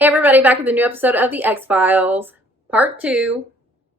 Hey everybody, back with a new episode of The X-Files, Part 2,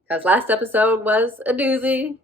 because last episode was a doozy.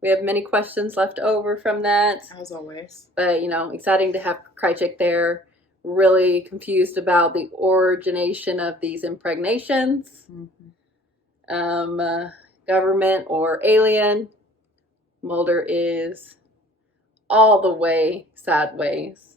We have many questions left over from that. As always. But, exciting to have Krychek there. Really confused about the origination of these impregnations. Government or alien. Mulder is all the way sideways.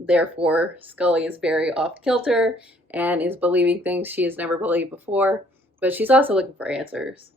Therefore, Scully is very off-kilter and is believing things she has never believed before. But she's also looking for answers.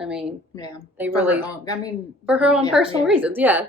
I mean, yeah, they for really... for her own personal reasons, yeah.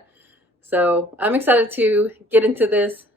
So, I'm excited to get into this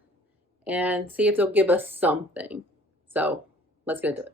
and see if they'll give us something. So, let's get into it.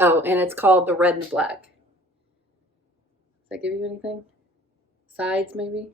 Oh, and it's called The Red and the Black. Does that give you anything? Sides, maybe?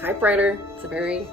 Typewriter. It's a very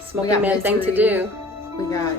Smoking Man thing to do. We got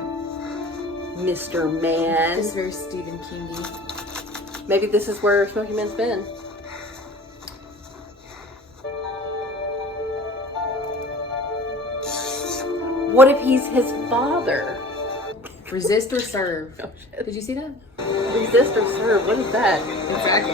Mr. Man. This is very Stephen Kingy. Maybe this is where Smoking Man's been. What if he's his father? Resist or serve. Oh, shit. Did you see that? Resist or serve. What is that? Exactly.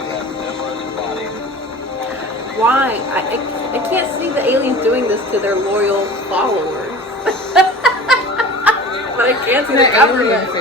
Why? I can't see the aliens doing this to their loyal followers. But I can't see the government.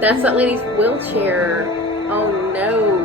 That's that lady's wheelchair. Oh no.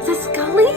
Is that Scully?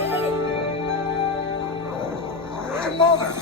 Hey, Mulder!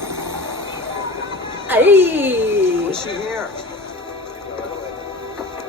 Hey! Is she here?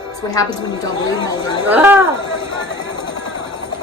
That's what happens when you don't believe Mulder. Ah!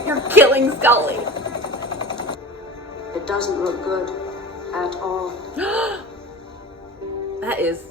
You're killing Scully. It doesn't look good at all. That is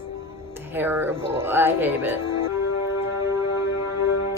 terrible. I hate it.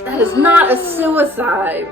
That is not a suicide.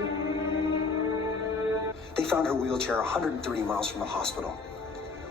They found her wheelchair 130 miles from the hospital,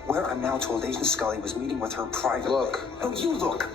where I'm now told Agent Scully was meeting with her privately. Look. No, you look.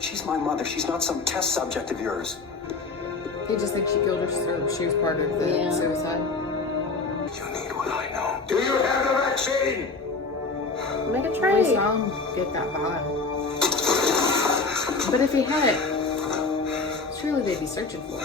She's my mother. She's not some test subject of yours. They just think she killed her, she was part of the suicide. You need what I know. Do you have the vaccine? Make a At trade. least I don't get that vibe. But if he had it, surely they'd be searching for it.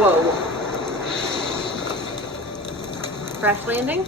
Whoa. Crash landing?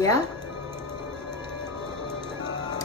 Yeah.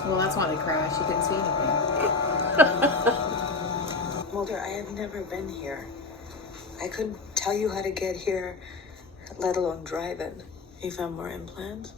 Well, that's why they crashed. You couldn't see anything. Mulder, I have never been here. I couldn't tell you how to get here, let alone drive it. You found more implants?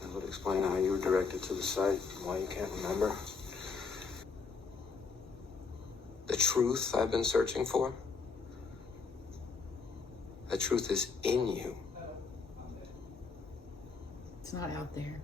That would explain how you were directed to the site and why you can't remember. The truth I've been searching for? The truth is in you. It's not out there.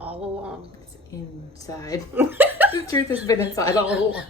All along. It's inside. The truth has been inside all along.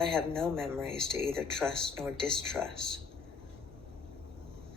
I have no memories to either trust nor distrust.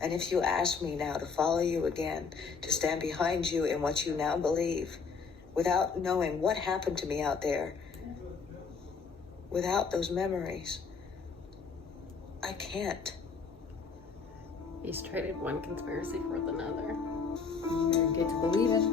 And if you ask me now to follow you again, to stand behind you in what you now believe, without knowing what happened to me out there, without those memories, I can't. He's traded one conspiracy for another. You better get to believe it.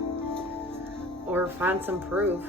Or find some proof.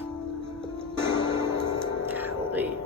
Golly.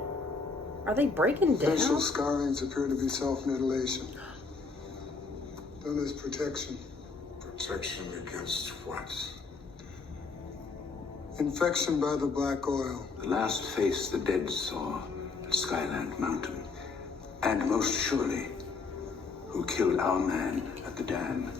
Are they breaking down? Facial scarrings appear to be self-mutilation. Done as protection. Protection against what? Infection by the black oil. The last face the dead saw at Skyland Mountain. And most surely, who killed our man at the dam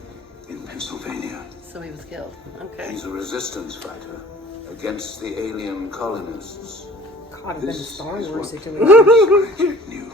in Pennsylvania. So he was killed. Okay. He's a resistance fighter against the alien colonists. Caught up in the Star is Wars what situation. Krychek knew,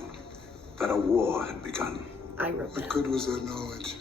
that a war had begun. I wrote What that. good was that knowledge?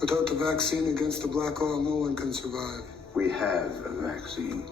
Without the vaccine against the black oil, no one can survive. We have a vaccine.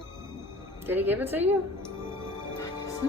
Did he give it to you?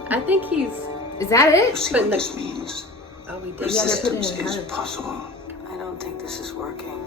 I think he's... Is that it? See But what the- this means? Oh, he did. Resistance put it in is her. possible. I don't think this is working.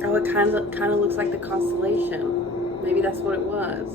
Oh, it kind of looks like the constellation. Maybe that's what it was.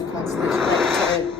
the constellation,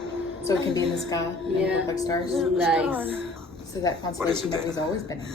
so it can be in the sky and look like stars. Nice. So that constellation that we've always been in.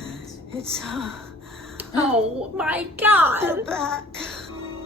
It's, Oh my god. they're back.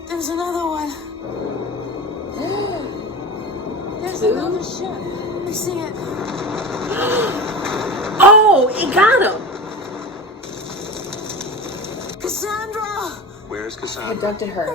There's another one. There's another ship. I see it. Oh, it got him. Cassandra! Where's I Cassandra? abducted her.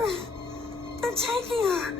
They're taking her.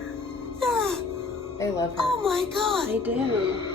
They love her. Oh my god. They do.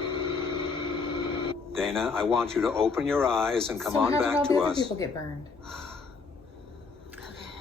Dana, I want you to open your eyes and come So on how did all back the to other us. people get burned?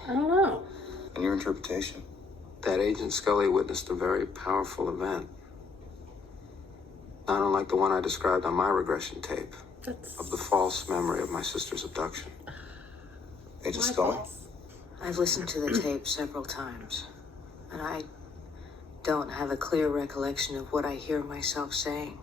I don't know. In your interpretation, That Agent Scully witnessed a very powerful event. Not unlike the one I described on my regression tape That's of the false memory of my sister's abduction. Agent Scully? I've listened to the tape several times, and I don't have a clear recollection of what I hear myself saying.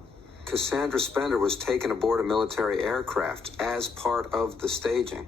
Cassandra Spender was taken aboard a military aircraft as part of the staging.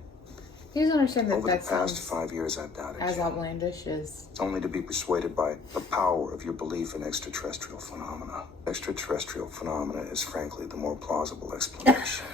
You just understand that Over the that past sounds 5 years, I've doubted as you. outlandish as Only to be persuaded by the power of your belief in extraterrestrial phenomena. Extraterrestrial phenomena is frankly the more plausible explanation.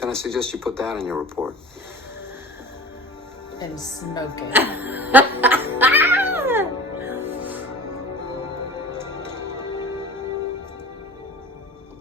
Then I suggest you put that in your report. and smoking.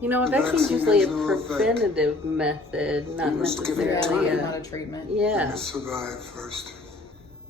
You know, vaccine's Vaccine usually a has no effect. preventative method, not You must give it necessarily Really, a... not a treatment. Yeah. Let's survive first.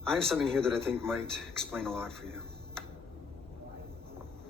I have something here that I think might explain a lot for you.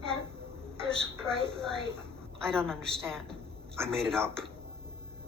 And there's a bright light. I don't understand. I made it up.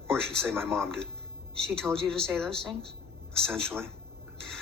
Or I should say my mom did, She told you to say those things? essentially.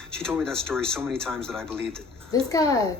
She told me that story so many times that I believed it. This guy.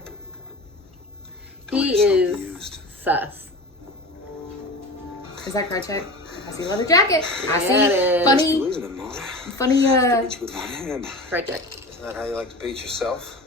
Don't let He yourself be is used. sus. Is that card check? I see a leather jacket. I Yeah, see it is. funny, Losing it, Mother. funny, Beat you with one hand. Right check. Isn't that how you like to beat yourself?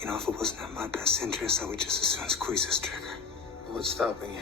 You know, if it wasn't in my best interest, I would just as soon squeeze this trigger. What's stopping you?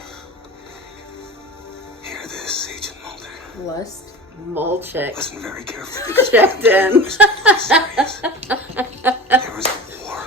Hear this, Agent Mulder. lust. Mole check. Listen very carefully because Checked in. It was really serious. There was a war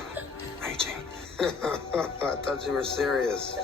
raging. I thought you were serious.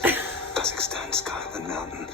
Kazakhstan, Skyland Mountain,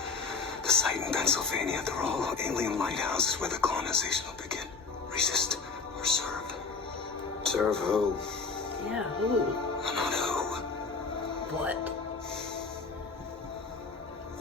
the site in Pennsylvania, they're all alien lighthouses where the colonization will begin. Resist or serve. Serve who? Yeah, ooh. Not who. What?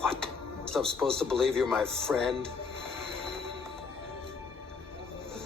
What? So I'm supposed to believe you're my friend?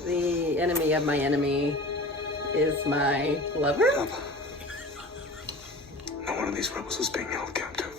The enemy of my enemy is my lover? Up. No one of these rebels is being held captive.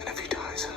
And if he dies,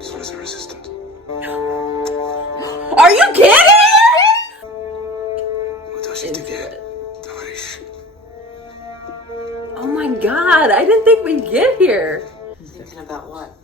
so does the resistance. Are you kidding? Into it. Oh my god, I didn't think we'd get here. Thinking about what?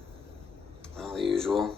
Well, the usual.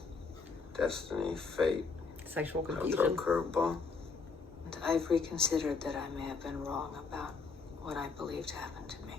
Destiny, fate, Sexual throw a confusion. curveball. And I've reconsidered that I may have been wrong about what I believed happened to me.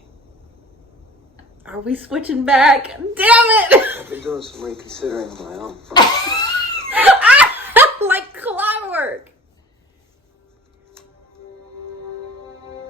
Are we switching back? Damn it! I've been doing some reconsidering of my own. Like clockwork.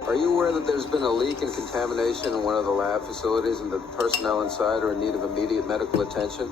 Are you aware that there's been a leak and contamination in one of the lab facilities and the personnel inside are in need of immediate medical attention?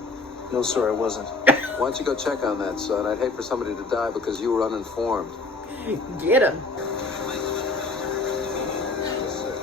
No, sir, I wasn't. Why don't you go check on that, son? I'd hate for somebody to die because you were uninformed. Get him.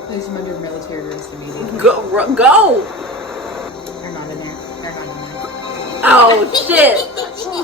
Place him under military arrest immediately. Go. They're not in there. They're not in there. Oh, shit.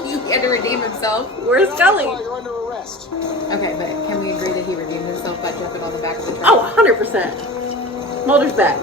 He had to redeem himself. Where's Scully? You're under arrest. Okay, but can we agree that he redeemed himself by jumping on the back of the truck? Oh, 100%. Mulder's back.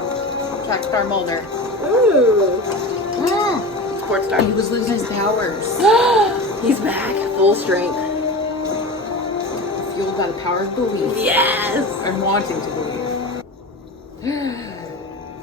Track star Mulder. Ooh. Sports star. He was losing his powers. He's back. Full strength. Fueled by the power of belief. Yes. And wanting to believe.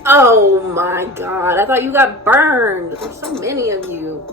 Oh my god. I thought you got burned. There's so many of you.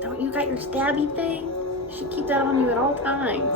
Don't you got your stabby thing? You should keep that on you at all times.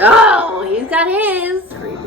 Oh, he's got his. Creepy.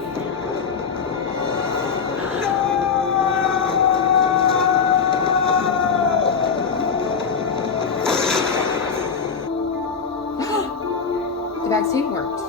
The vaccine worked.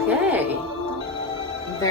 Okay.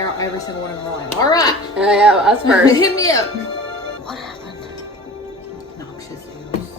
every single one of them were like, all right. Yeah, us first. Hit me up. What happened? Noxious news.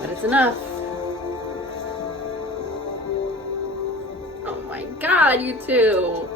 But it's enough. Oh my god, you two.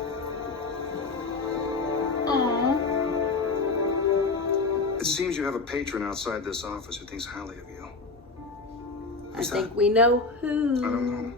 Aww. It seems you have a patron outside this office who thinks highly of you. I think we know who. I don't know.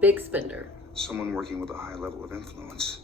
Big spender. Someone working with a high level of influence.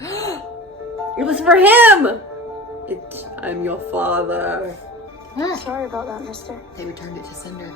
It was for him! I'm your father. Sorry about that, mister. They returned it to Cinder.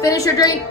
Finish your drink.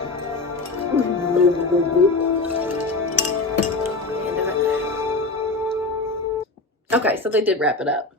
Okay, so they did wrap it up.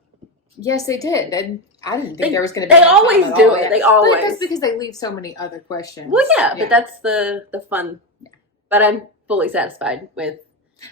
Yes, they did. And I didn't think there was going to be. They always time at do all. it. Yeah. They always. But that's because they leave so many other questions. Well, yeah, but that's the fun. Yeah. But I'm fully satisfied with.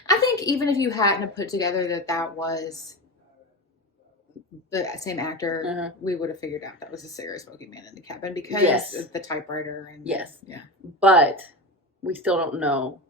I think even if you hadn't have put together that was the same actor, we would have figured out that was a serious smoking man in the cabin because of the typewriter and yeah. But we still don't know.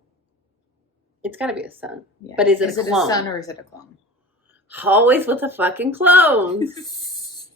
It's got to be a son. Yeah. But is it a clone? Is it a son or is it a clone? Always with the fucking clones.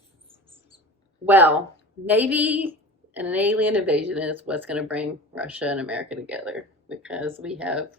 Well, maybe an alien invasion is what's going to bring Russia and America together because we have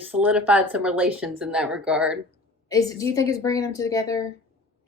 solidified some relations in that regard. Do you think it's bringing them together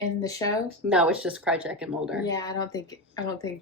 in the show? No, it's just Krychek and Mulder. Yeah, I don't think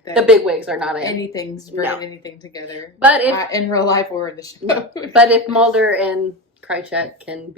that the bigwigs are not in. Anything's bringing anything together. But if in real life or in the show. No. But if Mulder and Krychek can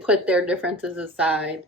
put their differences aside,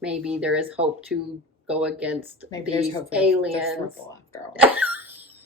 maybe there is hope to go against these aliens. After all.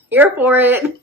Here for it.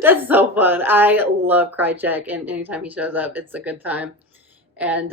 That's so fun. I love Krychek, and anytime he shows up, it's a good time. And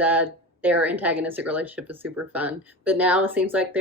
their antagonistic relationship is super fun. But now it seems like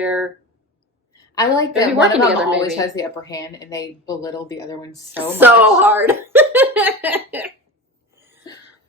I like that one of them always has the upper hand, and they belittle the other one so much. So hard.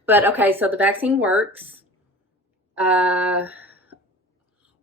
But okay, so the vaccine works.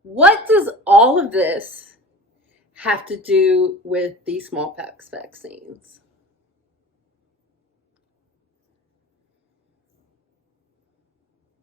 What does all of this have to do with the smallpox vaccines?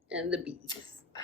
And the bees. I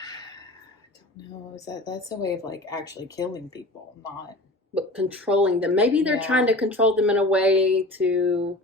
don't know. That's a way of like actually killing people, not but controlling them. Maybe they're trying to control them in a way to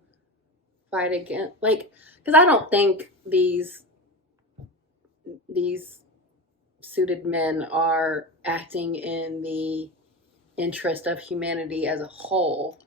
fight against, like, because I don't think these suited men are acting in the interest of humanity as a whole.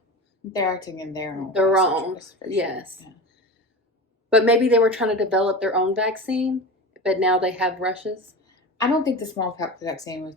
They're acting in their own. Yes. Yeah. But maybe they were trying to develop their own vaccine, but now they have rushes. I don't think the smallpox vaccine was.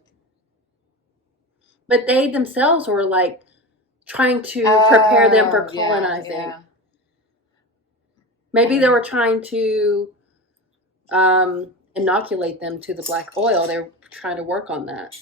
But they themselves were like trying to prepare them for colonizing. Yeah. Maybe they were trying to inoculate them to the black oil. They were trying to work on that.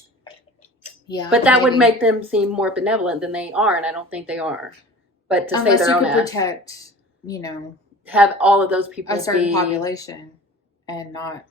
Yeah. But that would make them seem more benevolent than they are, and I don't think they are. But to unless say their you own could protect, have all of those people a certain population and not.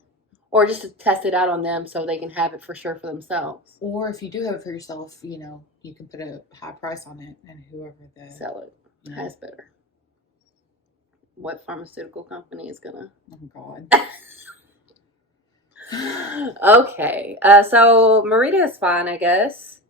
Or just to test it out on them so they can have it for sure for themselves. Or if you do have it for yourself, you can put a high price on it, and whoever sell it has better. What pharmaceutical company is gonna? Oh God. Okay, so Marita is fine, I guess,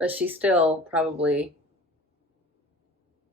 but she's still probably.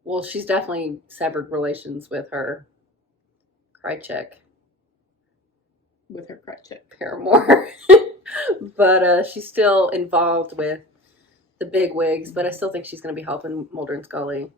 Well, she's definitely severed relations with her Krychek. With her Krychek paramour. But she's still involved with the bigwigs, but I still think she's going to be helping Mulder and Scully.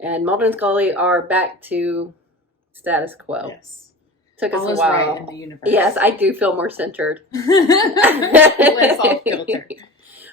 And Mulder and Scully are back to status quo. Yes. Took us all a while. Right in the universe. Yes, I do feel more centered. Less off kilter.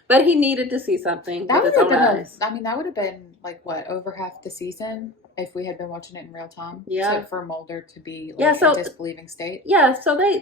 But he needed to see something with his own eyes. That would have been like over half the season if we had been watching it in real time. Yeah. For Mulder to be in a disbelieving state. Yeah, so they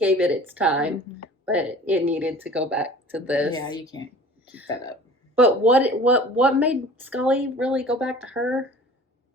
gave it its time, but it needed to go back to this. Yeah, you can't keep that up. But what made Scully really go back to her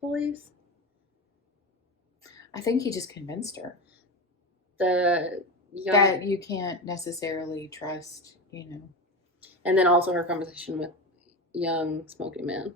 beliefs? I think he just convinced her that you can't necessarily trust, And then also her conversation with young smoking man.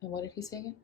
And what did he say again?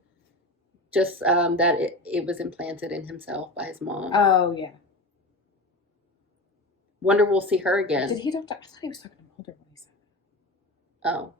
Just that it was implanted in himself by his mom. Oh, yeah. Wonder we'll see her again. Did he talk to, I thought he was talking to Mulder when he said Oh.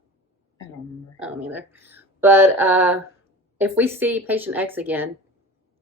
that. I don't remember. I don't either. But if we see Patient X again,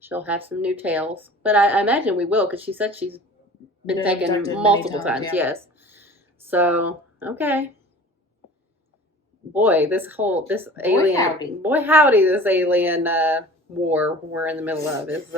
she'll have some new tales. But I imagine we will, because she said she's been taken multiple times. Yeah. Yes. So, okay. Boy, this alien... howdy. Boy, howdy, this alien war we're in the middle of is...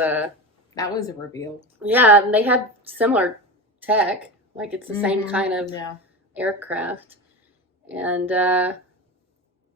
That was a reveal. Yeah, and they have similar tech. Like, it's the same kind of aircraft. And the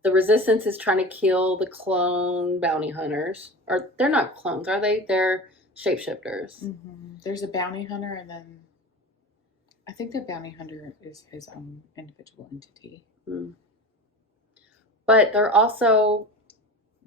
Resistance is trying to kill the clone bounty hunters. Or they're not clones, are they? They're shapeshifters. Mm-hmm. There's a bounty hunter, and then I think the bounty hunter is his own individual entity. Mm. But they're also...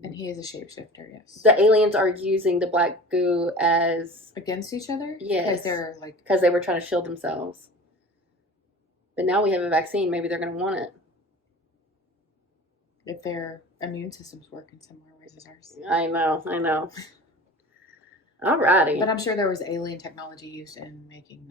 And he is a shapeshifter, yes. The aliens are using the black goo as... Against each other? Yes. Because they're like... Because they were trying to shield themselves. But now we have a vaccine. Maybe they're going to want it. If their immune systems work in similar ways as ours. I know. Alrighty. But I'm sure there was alien technology used in making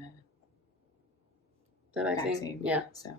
the vaccine. Yeah. So.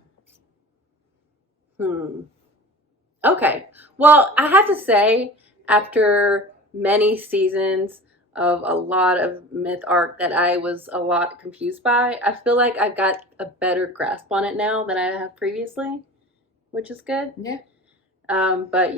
Okay. Well, I have to say, after many seasons of a lot of myth arc that I was a lot confused by, I feel like I've got a better grasp on it now than I have previously, which is good. Yeah. But,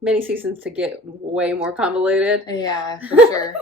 many seasons to get way more convoluted. Yeah, for sure.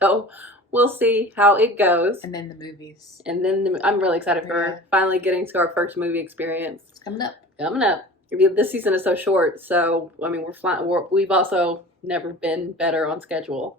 So we'll see how it goes. And then the movies. And then I'm really excited for finally getting to our first movie experience. It's coming up. This season is so short, so I mean we've also never been better on schedule,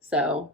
so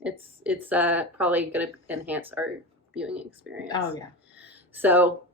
it's probably going to enhance our viewing experience. Oh yeah. So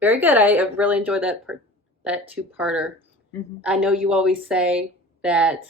very good. I really enjoyed that two-parter. Mm-hmm. I know you always say that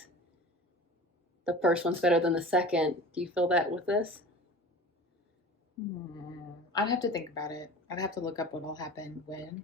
the first one's better than the second. Do you feel that with this? I'd have to think about it. I'd have to look up what'll happen when.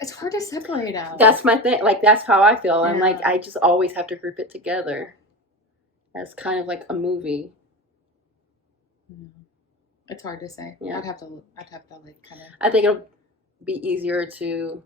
It's hard to separate out. That's my thing. Like, that's how I feel. Yeah. I'm like, I just always have to group it together as kind of like a movie. It's hard to say. Yeah. I'd have to like kind of. I think it'll be easier to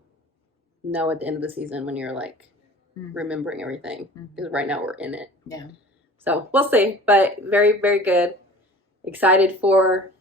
know at the end of the season when you're like remembering everything, because right now we're in it. Yeah. So we'll see, but very, very good. Excited for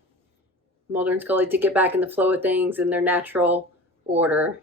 Mulder and Scully to get back in the flow of things in their natural order.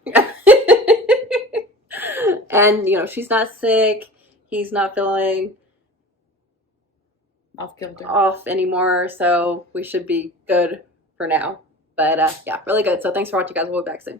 And she's not sick, he's not feeling off anymore, so we should be good for now. But yeah, really good. So thanks for watching, guys. We'll be back soon.